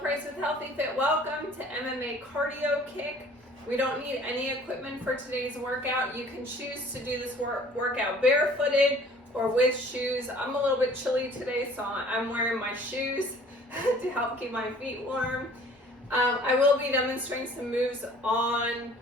Price with Healthy Fit. Welcome to MMA Cardiokick. We don't need any equipment for today's workout. You can choose to do this workout barefooted or with shoes. I'm a little bit chilly today, so I'm wearing my shoes to help keep my feet warm. I will be demonstrating some moves on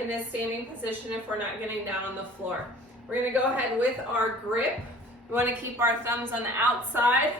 in a standing position if we're not getting down on the floor. We're going to go ahead with our grip. We want to keep our thumbs on the outside,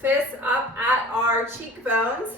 fists up at our cheekbones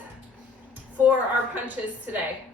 for our punches today.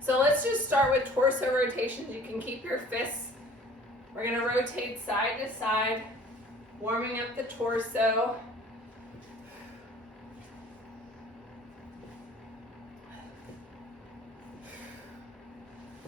So let's just start with torso rotations. You can keep your fists. We're going to rotate side to side, warming up the torso.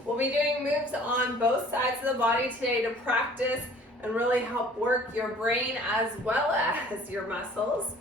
We'll be doing moves on both sides of the body today to practice and really help work your brain as well as your muscles.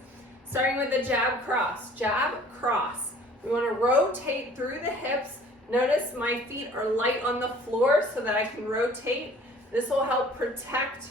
Starting with the jab cross. Jab cross. We want to rotate through the hips. Notice my feet are light on the floor so that I can rotate. This will help protect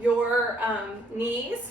your knees.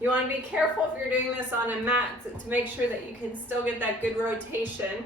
You want to be careful if you're doing this on a mat to make sure that you can still get that good rotation.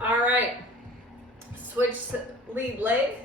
All right, switch lead leg,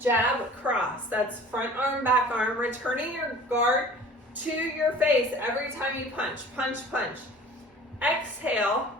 jab, cross. That's front arm, back arm, returning your guard to your face every time you punch, punch, punch. Exhale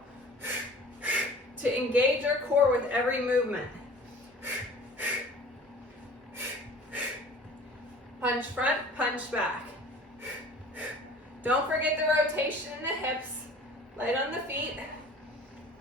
to engage your core with every movement. Punch front, punch back. Don't forget the rotation in the hips, light on the feet.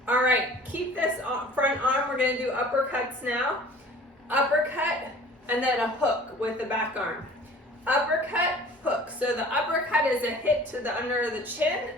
All right, keep this front arm. We're going to do uppercuts now. Uppercut and then a hook with the back arm. Uppercut, hook. So the uppercut is a hit to the under of the chin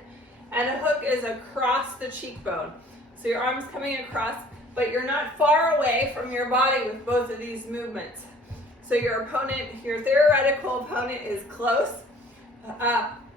and a hook is across the cheekbone. So your arm's coming across, but you're not far away from your body with both of these movements. So your opponent, your theoretical opponent is close.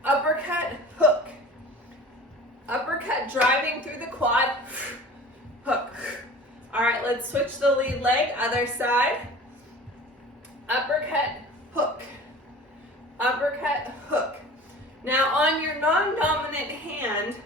Uppercut, hook. Uppercut driving through the quad, hook. All right, let's switch the lead leg, other side. Uppercut, hook. Uppercut, hook. Now on your non-dominant hand,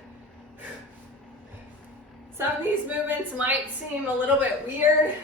some of these movements might seem a little bit weird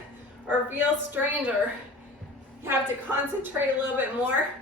or feel strange, or you have to concentrate a little bit more.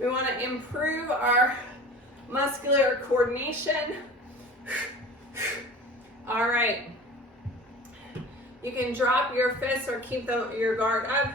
We want to improve our muscular coordination. All right. You can drop your fists or keep your guard up.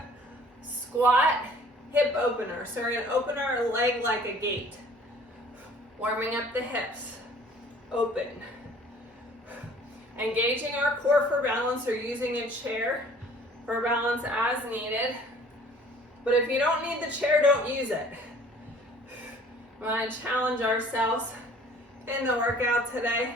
Squat, hip opener. So we're going to open our leg like a gate. Warming up the hips. Open. Engaging our core for balance or using a chair for balance as needed. But if you don't need the chair, don't use it. We want to challenge ourselves in the workout today.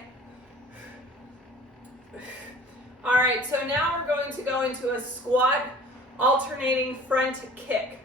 All right, so now we're going to go into a squat, alternating front kick.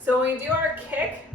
So when we do our kick,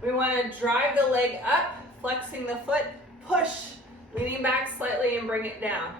we want to drive the leg up, flexing the foot, push, leaning back slightly and bring it down.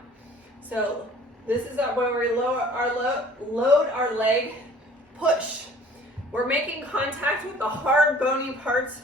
So this is where we load our leg, push. We're making contact with the hard bony parts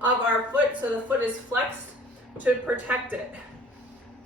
of our foot, so the foot is flexed to protect it.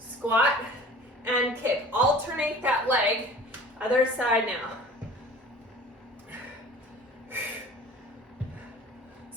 Squat and kick. Alternate that leg. Other side now.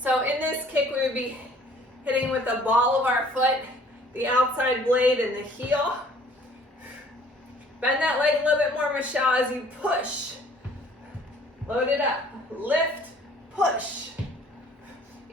So in this kick, we would be hitting with the ball of our foot, the outside blade, and the heel. Bend that leg a little bit more, Michelle, as you push. Load it up. Lift, push.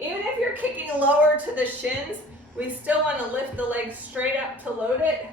Even if you're kicking lower to the shins, we still want to lift the leg straight up to load it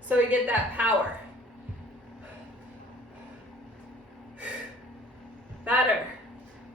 so we get that power. Better.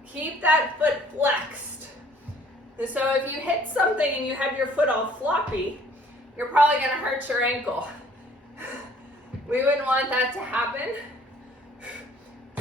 Keep that foot flexed. So if you hit something and you have your foot all floppy, you're probably going to hurt your ankle. We wouldn't want that to happen.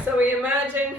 So we imagine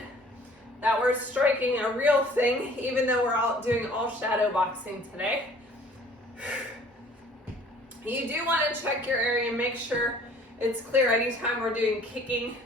that we're striking a real thing, even though we're doing all shadow boxing today. You do want to check your area and make sure it's clear anytime we're doing kicking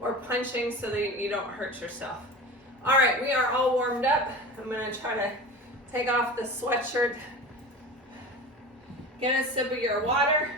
or punching so that you don't hurt yourself. All right, we are all warmed up. I'm going to try to Take off the sweatshirt. Get a sip of your water.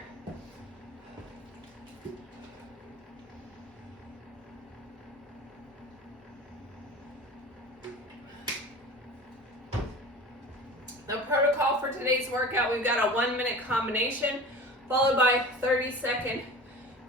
The protocol for today's workout, we've got a 1-minute combination followed by 30-second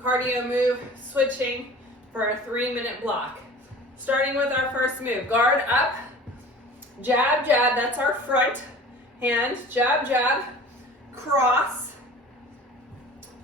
cardio move, switching for a 3-minute block. Starting with our first move, guard up, jab, jab, that's our front hand, jab, jab, cross,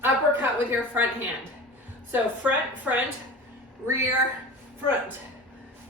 uppercut with your front hand. So front, front, rear, front,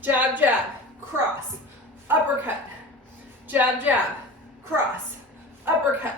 jab, jab, cross, uppercut, jab, jab, cross, uppercut.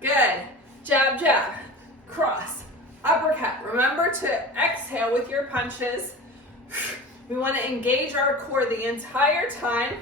Good. Jab, jab, cross, uppercut. Remember to exhale with your punches. We want to engage our core the entire time.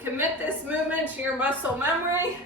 Commit this movement to your muscle memory.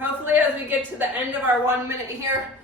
Hopefully as we get to the end of our 1 minute here,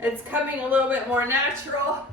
it's coming a little bit more natural.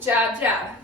Jab, jab,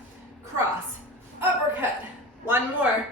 cross, uppercut. One more.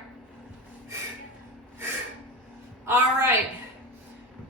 All right,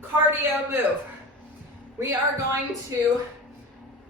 cardio move. We are going to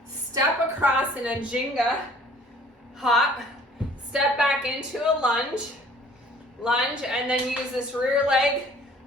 step across in a Jenga hop, step back into a lunge, and then use this rear leg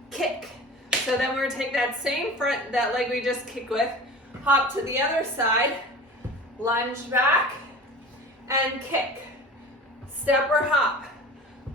kick. So then we're gonna take that same that leg we just kicked with, hop to the other side, lunge back, and kick. Step or hop,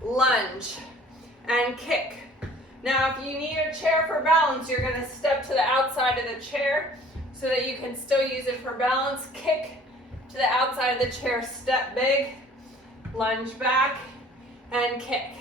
lunge, and kick. Now, if you need a chair for balance, you're gonna step to the outside of the chair so that you can still use it for balance. Kick to the outside of the chair, step big, lunge back, and kick.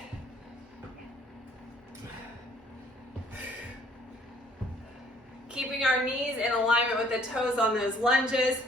Keeping our knees in alignment with the toes on those lunges.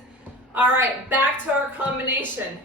All right, back to our combination.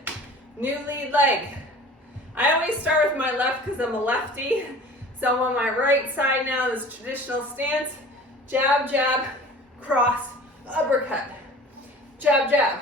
New lead leg. I always start with my left because I'm a lefty. So I'm on my right side now, this traditional stance. Jab, jab, cross, uppercut. Jab, jab,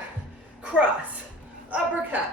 cross, uppercut.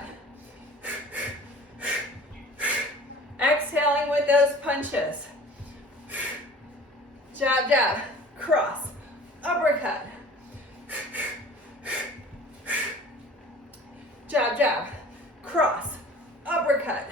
Exhaling with those punches. Jab, jab, cross, uppercut. Jab, jab, cross, uppercut.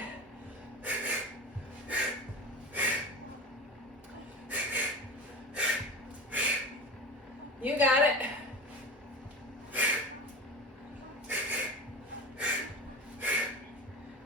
You got it.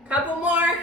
Couple more.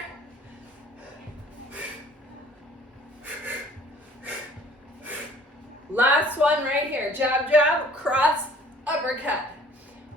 Last one right here. Jab, jab, cross, uppercut.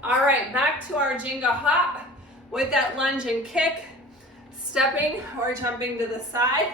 All right, back to our Jenga hop with that lunge and kick. Stepping or jumping to the side.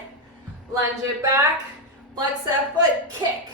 Lunge it back. Flex that foot, kick.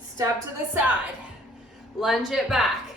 Step to the side, lunge it back,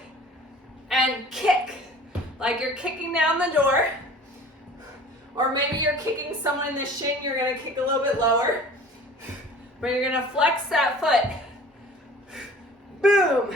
and kick. Like you're kicking down the door, or maybe you're kicking someone in the shin, you're gonna kick a little bit lower, but you're gonna flex that foot. Boom.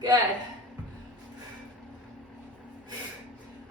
Good.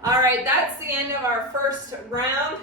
All right, that's the end of our first round.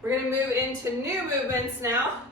We're gonna move into new movements now.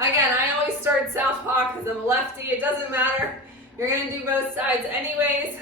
Again, I always start southpaw because I'm lefty. It doesn't matter. You're going to do both sides anyways.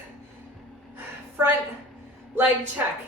Front leg check.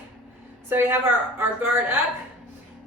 So we have our guard up,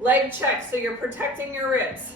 leg check. So you're protecting your ribs.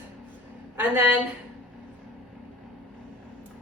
And then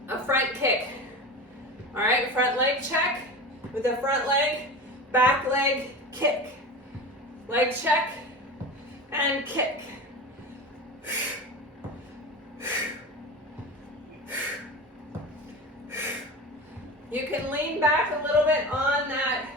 a front kick. All right, front leg check with the front leg, back leg kick. Leg check and kick. You can lean back a little bit on that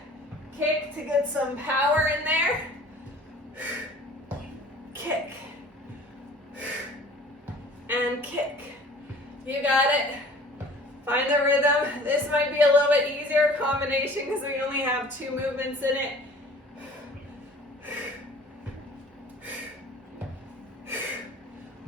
kick to get some power in there. Kick. And kick. You got it. Find the rhythm. This might be a little bit easier combination because we only have 2 movements in it.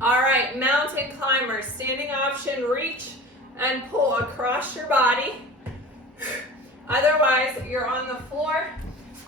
All right, mountain climber, standing option, reach and pull across your body. Otherwise, you're on the floor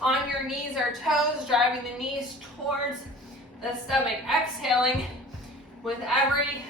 on your knees or toes, driving the knees towards the stomach. Exhaling with every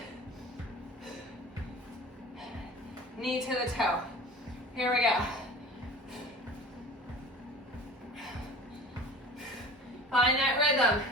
knee to the toe. Here we go. Find that rhythm.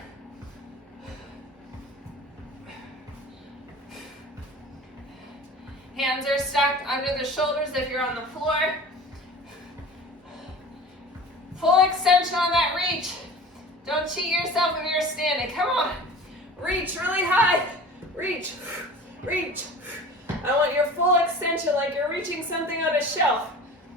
Hands are stacked under the shoulders if you're on the floor. Full extension on that reach. Don't cheat yourself if you're standing. Come on. Reach really high. Reach. Reach. I want your full extension like you're reaching something on a shelf.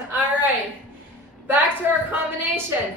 All right. Back to our combination.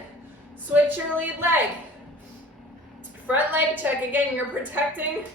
Switch your lead leg. Front leg check. Again, you're protecting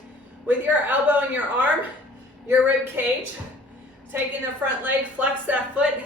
with your elbow and your arm, your rib cage. Taking the front leg, flex that foot,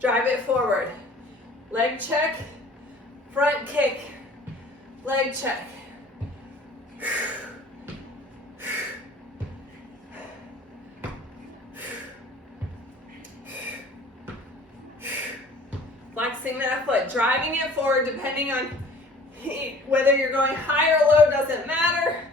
drive it forward. Leg check, front kick, leg check. Flexing that foot, driving it forward depending on whether you're going high or low, doesn't matter.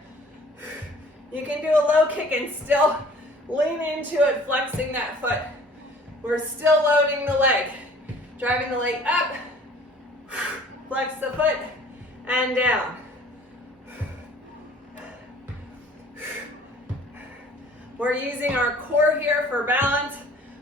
You can do a low kick and still lean into it, flexing that foot. We're still loading the leg. Driving the leg up, flex the foot, and down. We're using our core here for balance.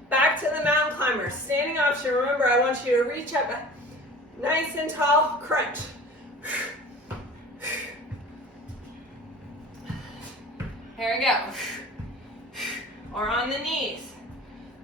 Back to the mountain climber. Standing option, remember I want you to reach up nice and tall, crunch. Here we go. Or on the knees.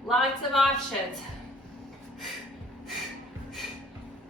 Lots of options.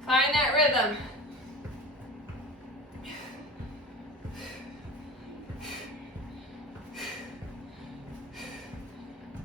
Find that rhythm.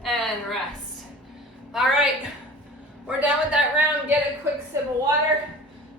And rest. All right, we're done with that round. Get a quick sip of water.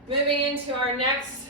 Moving into our next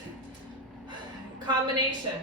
combination.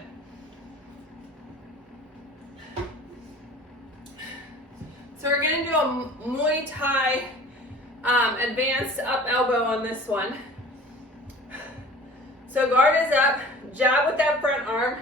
So we're going to do a Muay Thai advanced up elbow on this one. So guard is up, jab with that front arm.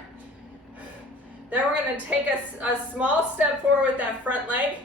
Then we're going to take a small step forward with that front leg.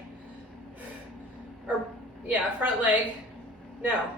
Front leg. No.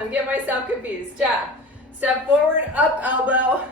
I'm getting myself confused. Jab. Step forward, up elbow,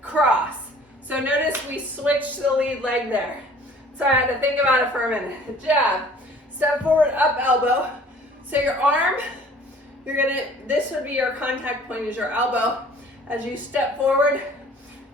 cross. So notice we switched the lead leg there. So I had to think about it for a minute. Jab. Step forward, up elbow. So your arm, this would be your contact point is your elbow. As you step forward,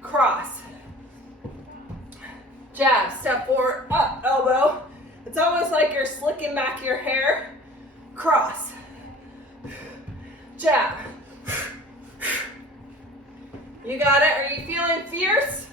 cross. Jab. Step forward, up elbow. It's almost like you're slicking back your hair. Cross. Jab. You got it? Are you feeling fierce?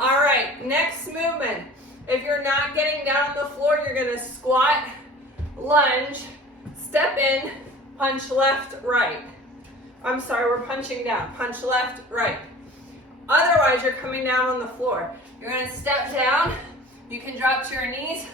All right, next movement. If you're not getting down on the floor, you're gonna squat, lunge, step in, punch left, right. I'm sorry, we're punching down. Punch left, right. Otherwise, you're coming down on the floor. You're gonna step down. You can drop to your knees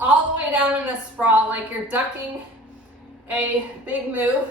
all the way down in a sprawl like you're ducking a big move.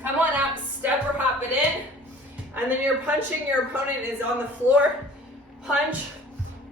Come on out, step or hop it in. And then you're punching, your opponent is on the floor. Punch,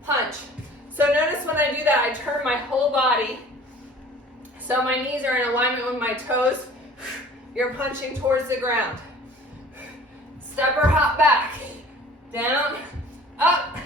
punch. So notice when I do that, I turn my whole body. So my knees are in alignment with my toes. You're punching towards the ground. Step or hop back. Down, up,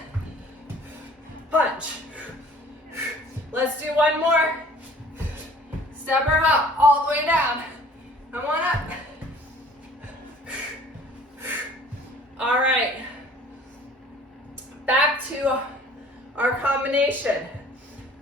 punch. Let's do one more. Step or hop all the way down. Come on up. All right. Back to our combination.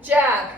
Jab,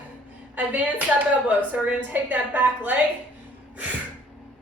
advanced up elbow. So we're going to take that back leg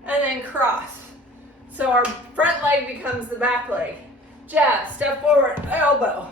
and then cross. So our front leg becomes the back leg. Jab, step forward, elbow.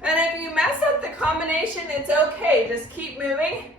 And if you mess up the combination, it's okay. Just keep moving.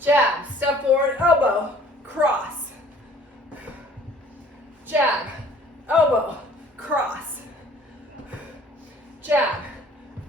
Jab, step forward, elbow, cross.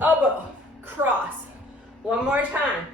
elbow, cross. One more time.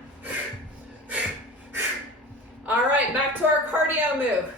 All right, back to our cardio move.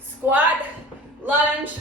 Squat, lunge,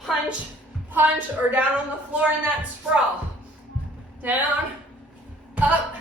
punch, punch, or down on the floor in that sprawl. Down, up,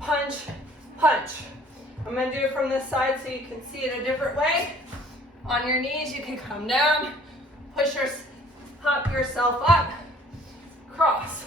punch, punch. I'm gonna do it from this side so you can see it a different way. On your knees, you can come down, hop yourself up, cross,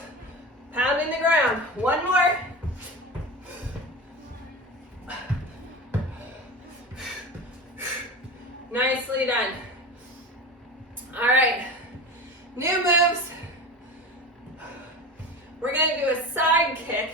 pounding the ground. One more. Nicely done. All right, new moves. We're gonna do a side kick.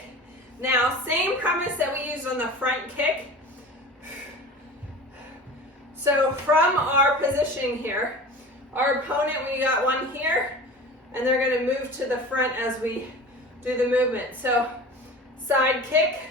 Now, same premise that we used on the front kick. So from our position here, our opponent, we got one here, and they're gonna move to the front as we do the movement. So side kick,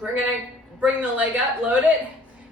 we're gonna bring the leg up, load it.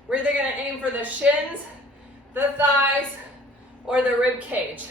We're either gonna aim for the shins, the thighs, or the rib cage.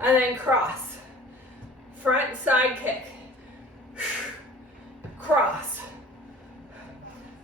And then cross. Front side kick. Cross.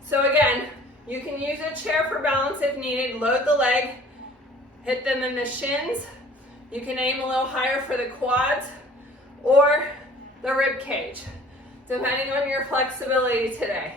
So again, you can use a chair for balance if needed. Load the leg, hit them in the shins. You can aim a little higher for the quads or the rib cage, depending on your flexibility today.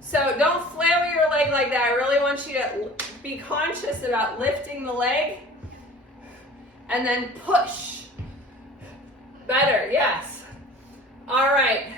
So don't flail your leg like that. I really want you to be conscious about lifting the leg and then push. Better, yes. All right,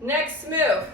next move.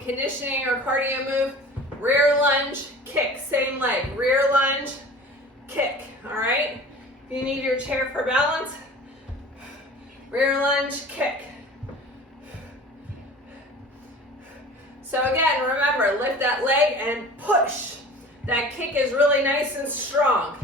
Conditioning or cardio move, rear lunge, kick, same leg. Rear lunge, kick, all right? If you need your chair for balance, rear lunge, kick. So again, remember, lift that leg and push. That kick is really nice and strong.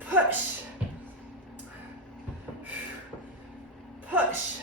Push. Push.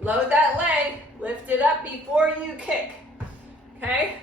Load that leg, lift it up before you kick, okay?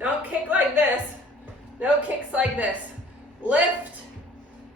Don't kick like this. No kicks like this. Lift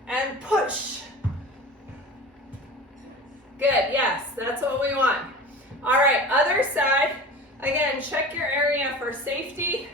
and push. Good, yes, that's what we want. All right, other side. Again, check your area for safety.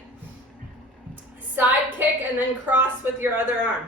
Side kick and then cross with your other arm.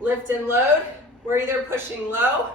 Lift and load. We're either pushing low,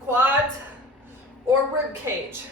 quads, or rib cage.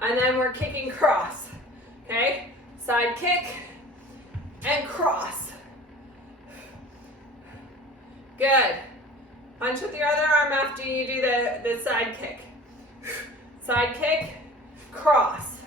And then we're kicking cross, okay? Side kick and cross. Good. Punch with your other arm after you do the side kick. Side kick, cross.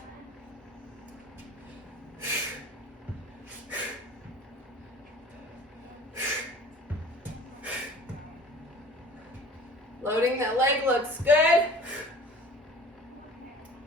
Loading the leg looks good.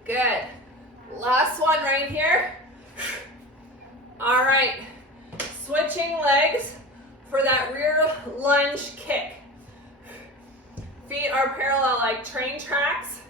Good. Last one right here. All right. Switching legs for that rear lunge kick. Feet are parallel like train tracks.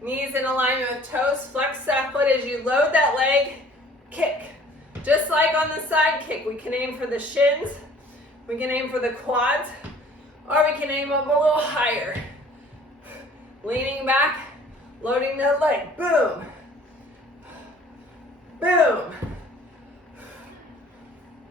Knees in alignment with toes. Flex that foot as you load that leg, kick. Just like on the side kick, we can aim for the shins, we can aim for the quads, or we can aim up a little higher. Leaning back, loading the leg, boom, boom,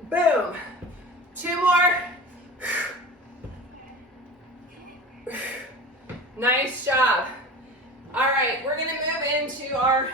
boom. Two more. Nice job. All right, we're gonna move into our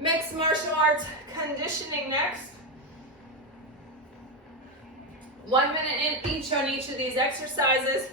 mixed martial arts conditioning next. 1 minute in each on each of these exercises.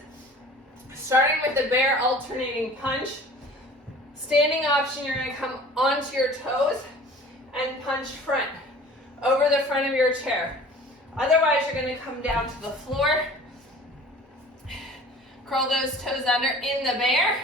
Starting with the bear alternating punch. Standing option, you're gonna come onto your toes and punch front, over the front of your chair. Otherwise, you're gonna come down to the floor. Curl those toes under in the bear.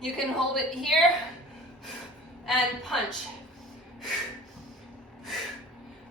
You can hold it here and punch.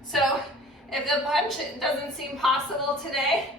So if the punch doesn't seem possible today,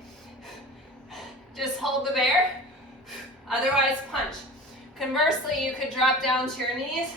just hold the bear. Otherwise, punch. Conversely, you could drop down to your knees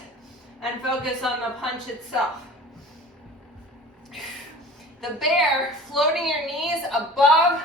and focus on the punch itself. The bear, floating your knees above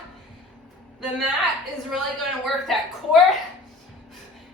the mat is really going to work that core.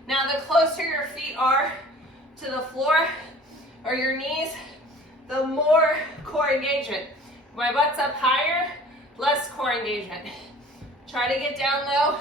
Now the closer your feet are to the floor or your knees, the more core engagement. My butt's up higher, less core engagement. Try to get down low.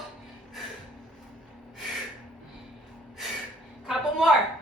Couple more.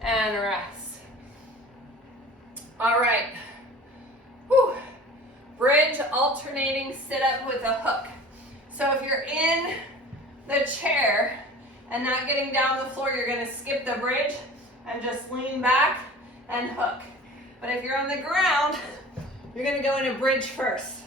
And rest. All right. Whew. Bridge alternating sit up with a hook. So if you're in the chair and not getting down the floor, you're going to skip the bridge and just lean back and hook. But if you're on the ground, you're going to go into bridge first.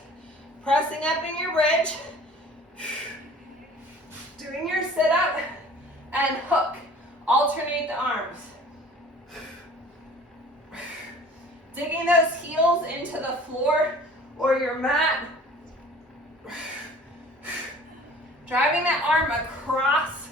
Pressing up in your bridge, doing your sit up and hook. Alternate the arms. Digging those heels into the floor or your mat. Driving that arm across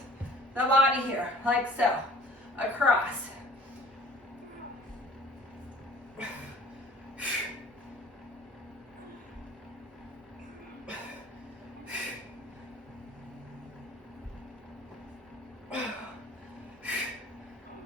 the body here, like so. Across.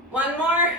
One more.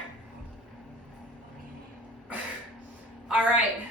All right.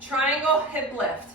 Triangle hip lift.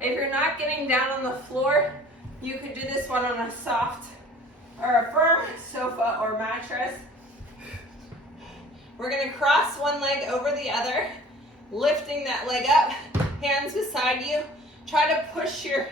If you're not getting down on the floor, you could do this one on a soft or a firm sofa or mattress. We're going to cross one leg over the other, lifting that leg up, hands beside you. Try to push your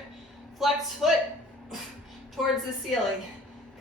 flexed foot towards the ceiling.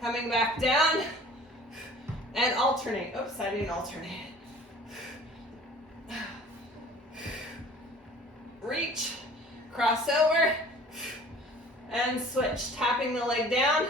Coming back down and alternate. Oops, I didn't alternate. Reach, cross over, and switch. Tapping the leg down.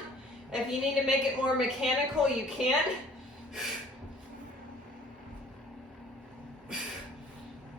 If you need to make it more mechanical, you can.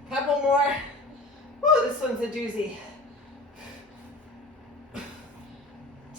Couple more. Woo, this one's a doozy.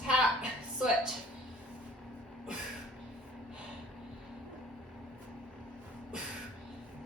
Tap, switch.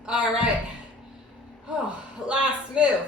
All right. Oh, last move.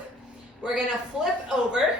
We're going to flip over.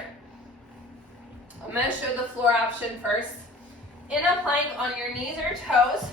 I'm going to show the floor option first. In a plank on your knees or toes,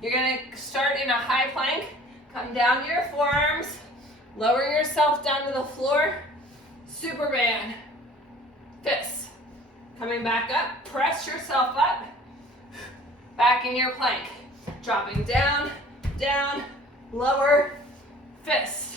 you're going to start in a high plank. Come down to your forearms. Lower yourself down to the floor. Superman. Fists. Coming back up. Press yourself up. Back in your plank. Dropping down, down, lower, fist.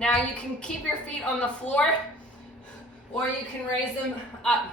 Now you can keep your feet on the floor or you can raise them up.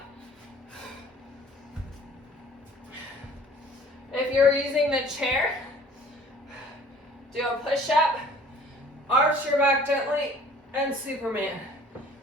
If you're using the chair, do a push-up, arch your back gently, and Superman.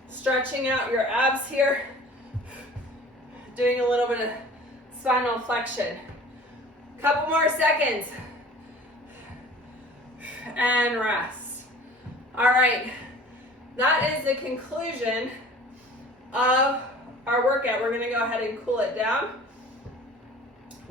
Stretching out your abs here, doing a little bit of spinal flexion. Couple more seconds. And rest. All right, that is the conclusion of our workout. We're gonna go ahead and cool it down.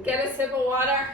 Get a sip of water.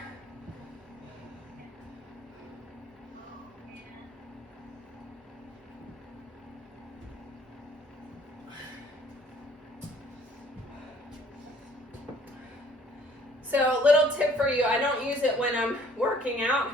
So a little tip for you, I don't use it when I'm working out,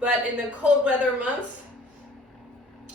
but in the cold weather months,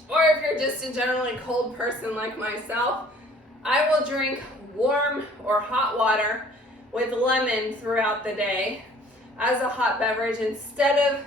or if you're just a generally cold person like myself, I will drink warm or hot water with lemon throughout the day as a hot beverage instead of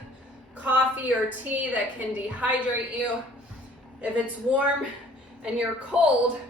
coffee or tea that can dehydrate you. If it's warm and you're cold,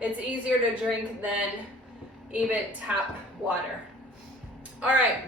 it's easier to drink than even tap water. All right,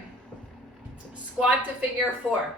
squat to figure four.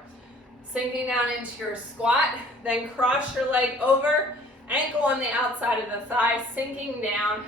Sinking down into your squat, then cross your leg over, ankle on the outside of the thigh, sinking down,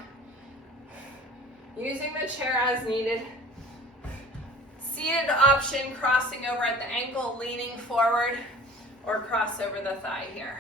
using the chair as needed. Seated option, crossing over at the ankle, leaning forward, or cross over the thigh here.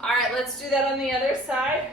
All right, let's do that on the other side.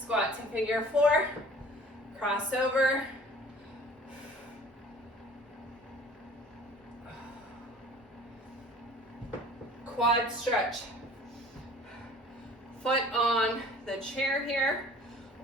Squat to figure four, Cross over. Quad stretch. Foot on the chair here,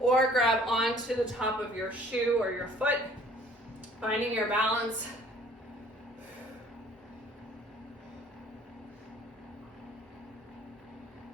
or grab onto the top of your shoe or your foot, finding your balance.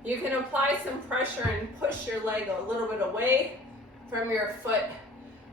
You can apply some pressure and push your leg a little bit away from your foot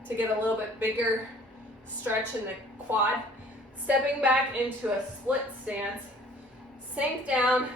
to get a little bit bigger stretch in the quad. Stepping back into a split stance, sink down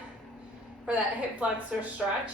for that hip flexor stretch.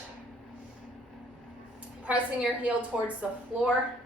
Pressing your heel towards the floor,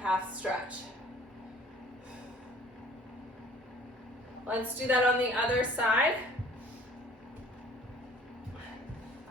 calf stretch. Let's do that on the other side.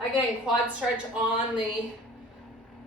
Again, quad stretch on the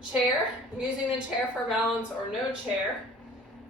chair, using the chair for balance or no chair.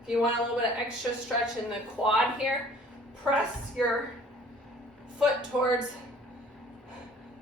If you want a little bit of extra stretch in the quad here, press your foot towards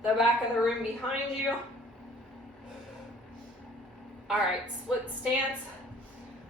the back of the room behind you. All right, split stance.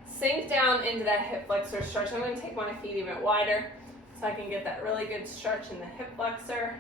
Sink down into that hip flexor stretch. I'm going to take my feet even wider so I can get that really good stretch in the hip flexor.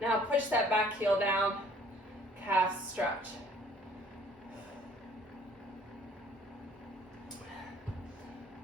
Now push that back heel down, calf stretch.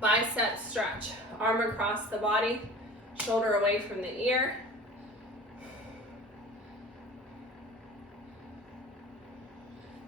Bicep stretch. Arm across the body, shoulder away from the ear.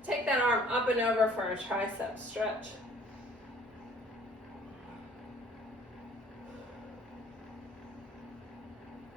Take that arm up and over for a tricep stretch.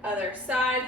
Other side,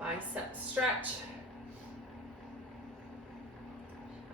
bicep stretch.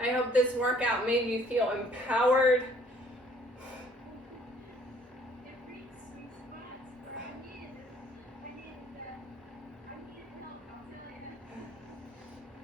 I hope this workout made you feel empowered.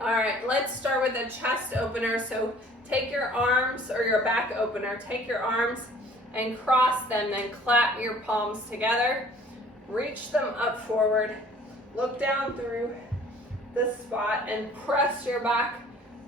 All right, let's start with a chest opener. So take your arms, or your back opener, take your arms and cross them, then clap your palms together. Reach them up forward. Look down through the spot and press your back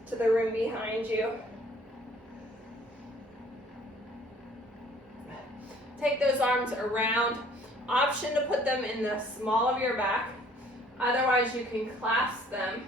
to the room behind you. Take those arms around. Option to put them in the small of your back. Otherwise, you can clasp them.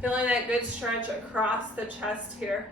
Feeling that good stretch across the chest here.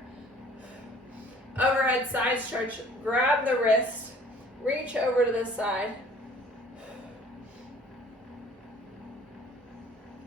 Overhead side stretch. Grab the wrist. Reach over to the side.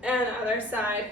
And other side.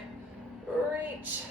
Reach.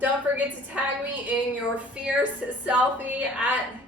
Don't forget to tag me in your fierce selfie at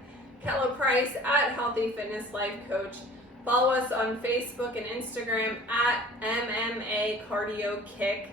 Kella Price at Healthy Fitness Life Coach. Follow us on Facebook and Instagram at MMA Cardiokick.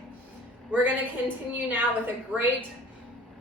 We're going to continue now with a great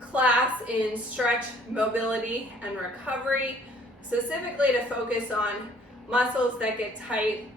class in stretch, mobility, and recovery, specifically to focus on muscles that get tight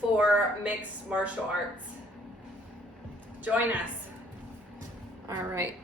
for mixed martial arts. Join us. All right.